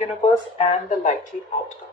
universe and the likely outcome.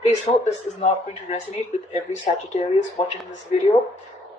Please note this is not going to resonate with every Sagittarius watching this video.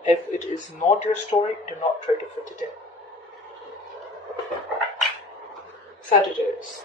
If it is not your story, do not try to fit it in. Sagittarius.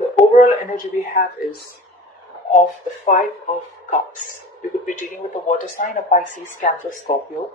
The overall energy we have is of the Five of Cups. You could be dealing with a water sign, a Pisces, Cancer, Scorpio.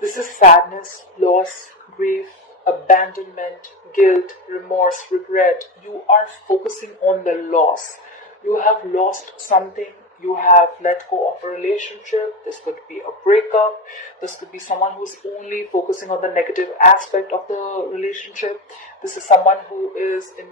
This is sadness, loss, grief, abandonment, guilt, remorse, regret. You are focusing on the loss. You have lost something. You have let go of a relationship. This could be a breakup. This could be someone who's only focusing on the negative aspect of the relationship. This is someone who is in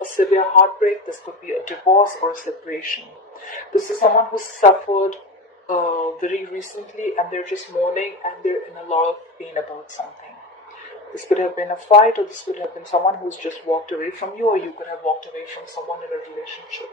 a severe heartbreak. This could be a divorce or a separation. This is someone who suffered very recently and they're just mourning and they're in a lot of pain about something. This could have been a fight, or this could have been someone who's just walked away from you, or you could have walked away from someone in a relationship.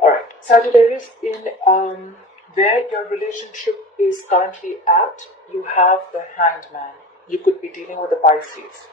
Alright, Sagittarius, in where your relationship is currently at, you have the Hanged Man. You could be dealing with the Pisces.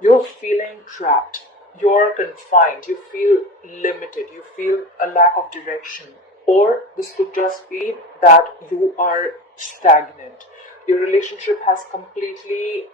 You're feeling trapped. You're confined. You feel limited. You feel a lack of direction. Or this could just be that you are stagnant. Your relationship has completely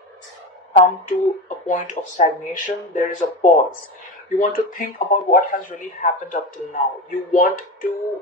come to a point of stagnation. There is a pause. You want to think about what has really happened up till now. You want to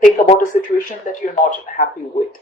think about a situation that you're not happy with.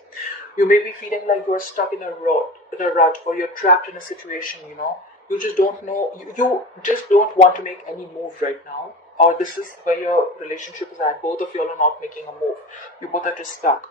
You may be feeling like you're stuck in a rut, or you're trapped in a situation, You just don't know, you just don't want to make any move right now. Or this is where your relationship is at. Both of you are not making a move. You both are just stuck.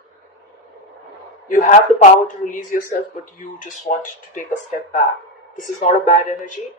You have the power to release yourself, but you just want to take a step back. This is not a bad energy.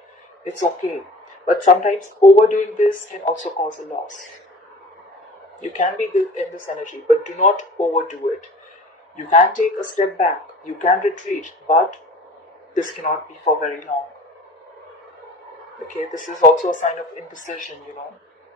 It's okay. But sometimes overdoing this can also cause a loss. You can be in this energy, but do not overdo it. You can take a step back. You can retreat, but this cannot be for very long. Okay, this is also a sign of indecision,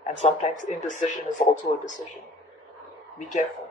And sometimes indecision is also a decision. Be careful.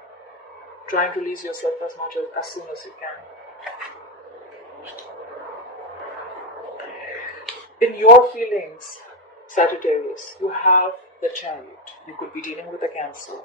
Try and release yourself as soon as you can. In your feelings, Sagittarius, you have the Chariot. You could be dealing with a Cancer.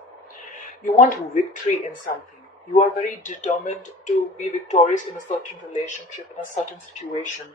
You want victory in something. You are very determined to be victorious in a certain relationship, in a certain situation.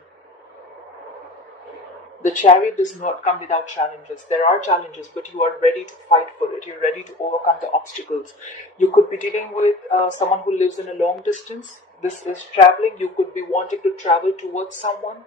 The Chariot does not come without challenges. There are challenges, but you are ready to fight for it. You're ready to overcome the obstacles. You could be dealing with someone who lives in a long distance. This is traveling. You could be wanting to travel towards someone.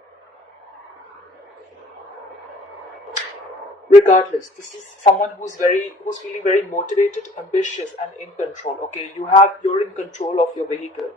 Regardless, this is someone who's feeling very motivated, ambitious, and in control. Okay, you're in control of your vehicle.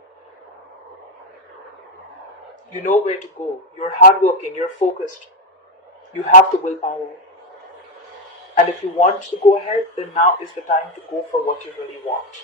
You know where to go. You're hardworking. You're focused. You have the willpower. And if you want to go ahead, then now is the time to go for what you really want.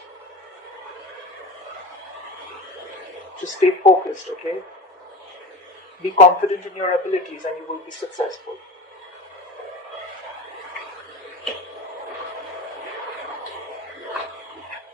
Just stay focused, okay? Be confident in your abilities and you will be successful.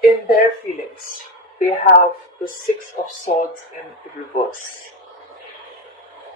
In their feelings, they have the Six of Swords in reverse.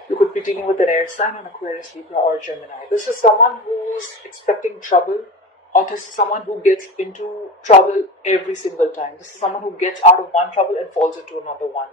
You could be dealing with an air sign, an Aquarius, Libra, or Gemini. This is someone who's expecting trouble, or this is someone who gets into trouble every single time. This is someone who gets out of one trouble and falls into another one.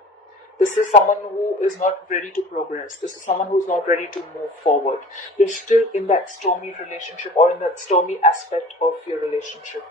This is someone who is not ready to progress. This is someone who's not ready to move forward. You're still in that stormy relationship or in that stormy aspect of your relationship.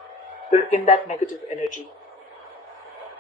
They're in that negative energy.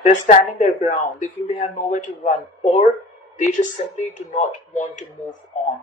They're standing their ground. They feel they have nowhere to run, or they just simply do not want to move on.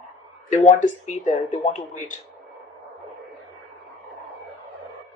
They want to be there. They want to wait.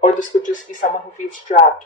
Or this could just be someone who feels trapped.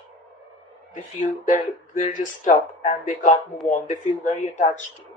They feel they're just stuck and they can't move on. They feel very attached to you.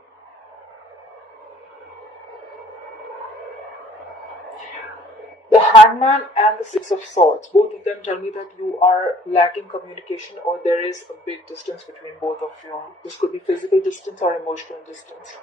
The Hangman and the Six of Swords, both of them tell me that you are lacking communication, or there is a big distance between both of you. This could be physical distance or emotional distance.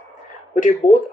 But you both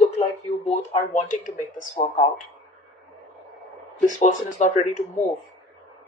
look like you both are wanting to make this work out. This person is not ready to move,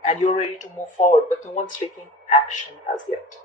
and you're ready to move forward, but no one's taking action as yet.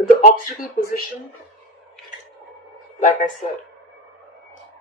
In the obstacle position, like I said,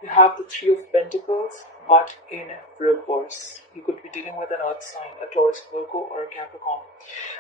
you have the Three of Pentacles, but in reverse. You could be dealing with an earth sign, a Taurus, Virgo, or a Capricorn.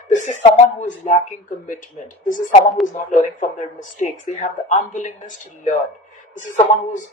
This is someone who is lacking commitment. This is someone who is not learning from their mistakes. They have the unwillingness to learn. This is someone who is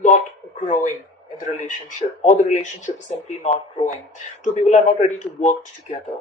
not growing in the relationship, or the relationship is simply not growing. Two people are not ready to work together.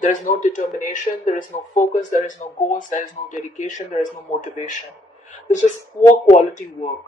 There is no determination, there is no focus, there is no goals, there is no dedication, there is no motivation. This is poor quality work.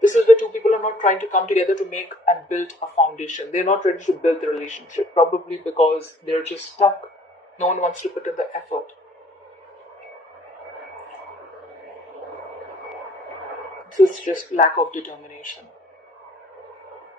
This is where two people are not trying to come together to make and build a foundation. They're not ready to build the relationship, probably because they're just stuck. No one wants to put in the effort. This is just lack of determination.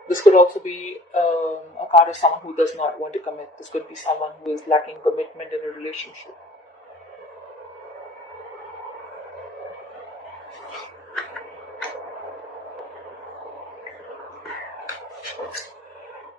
This could also be a card of someone who does not want to commit. This could be someone who is lacking commitment in a relationship.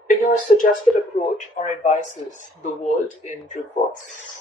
In your suggested approach or advices, the world in reverse.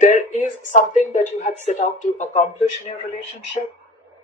There is something that you had set out to accomplish in your relationship,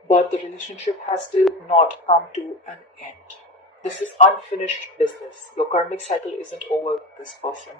but the relationship has still not come to an end. This is unfinished business. Your karmic cycle isn't over with this person.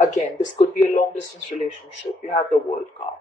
Again, this could be a long distance relationship. You have the World card.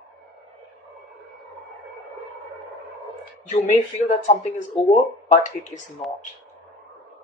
You may feel that something is over, but it is not.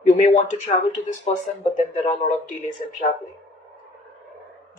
You may want to travel to this person, but then there are a lot of delays in traveling.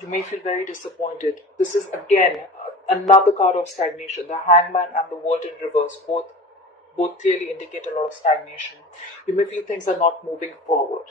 You may feel very disappointed. This is again another card of stagnation. The Hangman and the World in reverse both clearly indicate a lot of stagnation. You may feel things are not moving forward.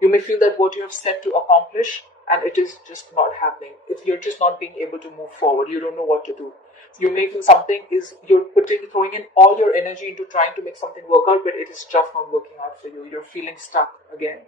You may feel that what you have set to accomplish and it is just not happening. If you're just not being able to move forward, you don't know what to do. You may feel something is, you're throwing in all your energy into trying to make something work out, but it is just not working out for you. You're feeling stuck again.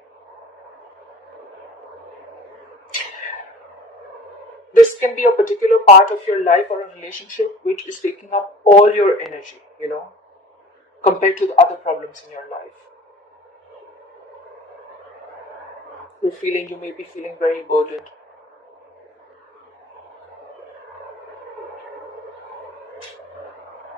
This can be a particular part of your life or a relationship which is taking up all your energy, compared to the other problems in your life. You may be feeling very burdened.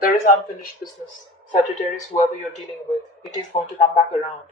There is unfinished business. Sagittarius, whoever you're dealing with, it is going to come back around.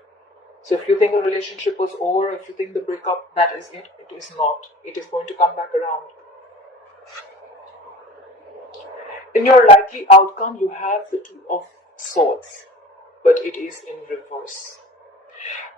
So if you think a relationship was over, if you think the breakup, that is it. It is not. It is going to come back around. In your likely outcome, you have the Two of Swords, but it is in reverse.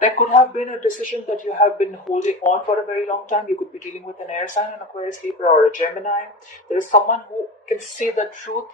There could have been a decision that you have been holding on for a very long time. You could be dealing with an air sign, an Aquarius, Libra, or a Gemini. There is someone who can see the truth,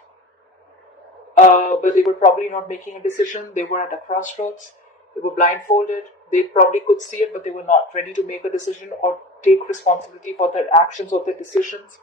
but they were probably not making a decision. They were at a crossroads. They were blindfolded. They probably could see it, but they were not ready to make a decision or take responsibility for their actions or their decisions.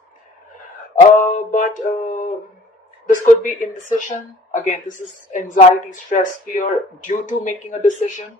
This could be indecision. Again, this is anxiety, stress, fear due to making a decision.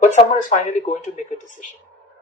But someone is finally going to make a decision.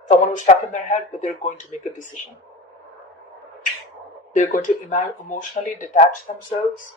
Someone who's stuck in their head, but they're going to make a decision. They're going to emotionally detach themselves,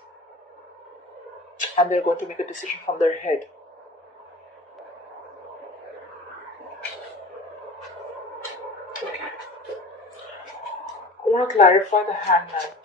and they're going to make a decision from their head. I want to clarify the Hangman.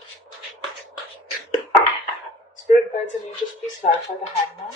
Spirit guides and angels, please clarify the Hangman.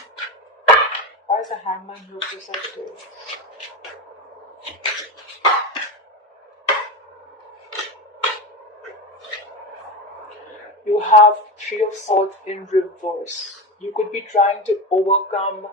Why is the Hangman here for Sagittarius? You have Three of Swords in reverse. You could be trying to overcome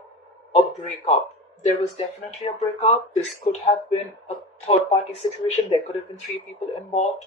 a breakup. There was definitely a breakup. This could have been a third-party situation. There could have been three people involved.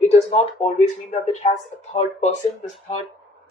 It does not always mean that it has a third person. This third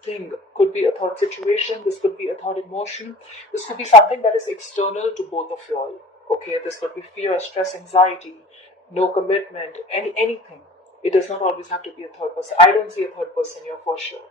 thing could be a third situation. This could be a third emotion. This could be something that is external to both of y'all. Okay, this could be fear, stress, anxiety, no commitment, anything. It does not always have to be a third person. I don't see a third person here for sure.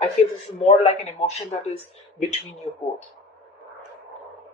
I feel this is more like an emotion that is between you both.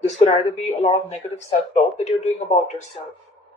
This could either be a lot of negative self-talk that you're doing about yourself,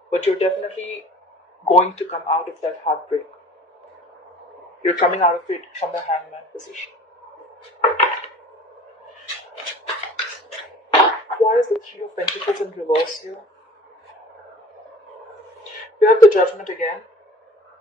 but you're definitely going to come out of that heartbreak. You're coming out of it from the Hangman position. Why is the Three of of Pentacles in reverse here. You have the Judgment again.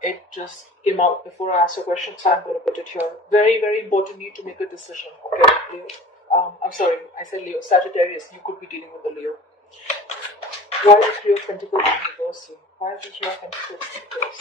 It just came out before I asked a question, so I'm going to put it here. Very, very important. Need to make a decision. Okay, Leo. I'm sorry, I said Leo. Sagittarius, you could be dealing with the Leo. Why is the Three of Pentacles in reverse here? Why is the Three of Pentacles in reverse?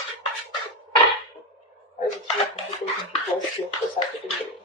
Why is the Three of Pentacles in reverse here for Sagittarius?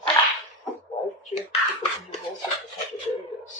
Why is the Three of Pentacles in reverse here for Sagittarius?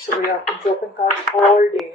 So we have been dropping cards all day.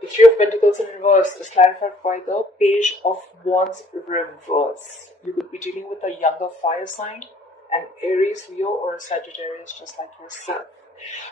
The Three of Pentacles in reverse is clarified by the Page of Wands reverse. You could be dealing with a younger fire sign, an Aries, Leo, or a Sagittarius just like yourself.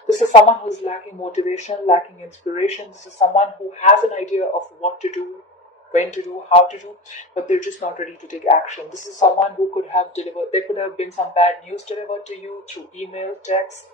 This is someone who's lacking motivation, lacking inspiration. This is someone who has an idea of what to do, when to do, how to do, but they're just not ready to take action. This is someone who could have delivered, there could have been some bad news delivered to you through email, text,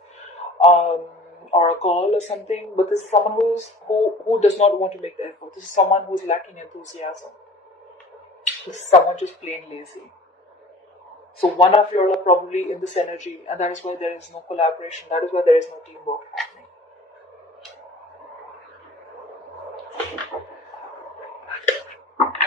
or a call or something, but this is someone who does not want to make the effort. This is someone who's lacking enthusiasm. This is someone just plain lazy. So one of you are probably in this energy, and that is why there is no collaboration, that is why there is no teamwork happening.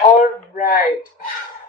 Alright,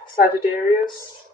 Sagittarius.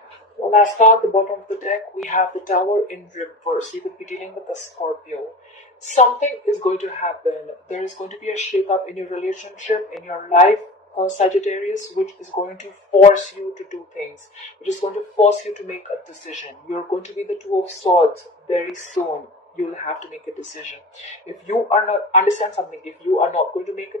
Well, as start the bottom of the deck, we have the Tower in reverse. You could be dealing with a Scorpio. Something is going to happen. There is going to be a shake-up in your relationship, in your life, Sagittarius, which is going to force you to do things. Which is going to force you to make a decision. You're going to be the Two of Swords very soon. You'll have to make a decision. If you are not, understand something, if you are not going to make a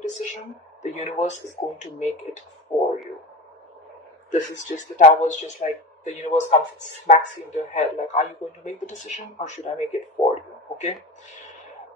decision, the universe is going to make it for you. This is just, the Tower is just like, the universe comes and smacks you in your head, like, are you going to make the decision or should I make it for you? Okay.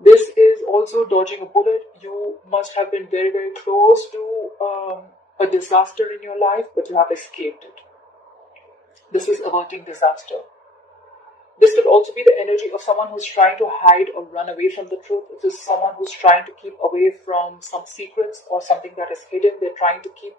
This is also dodging a bullet. You must have been very, very close to a disaster in your life, but you have escaped it. This is averting disaster. This could also be the energy of someone who's trying to hide or run away from the truth. This is someone who's trying to keep away from some secrets or something that is hidden. They're trying to keep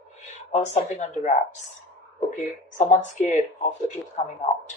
something under wraps. Okay, someone's scared of the truth coming out.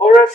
Alright,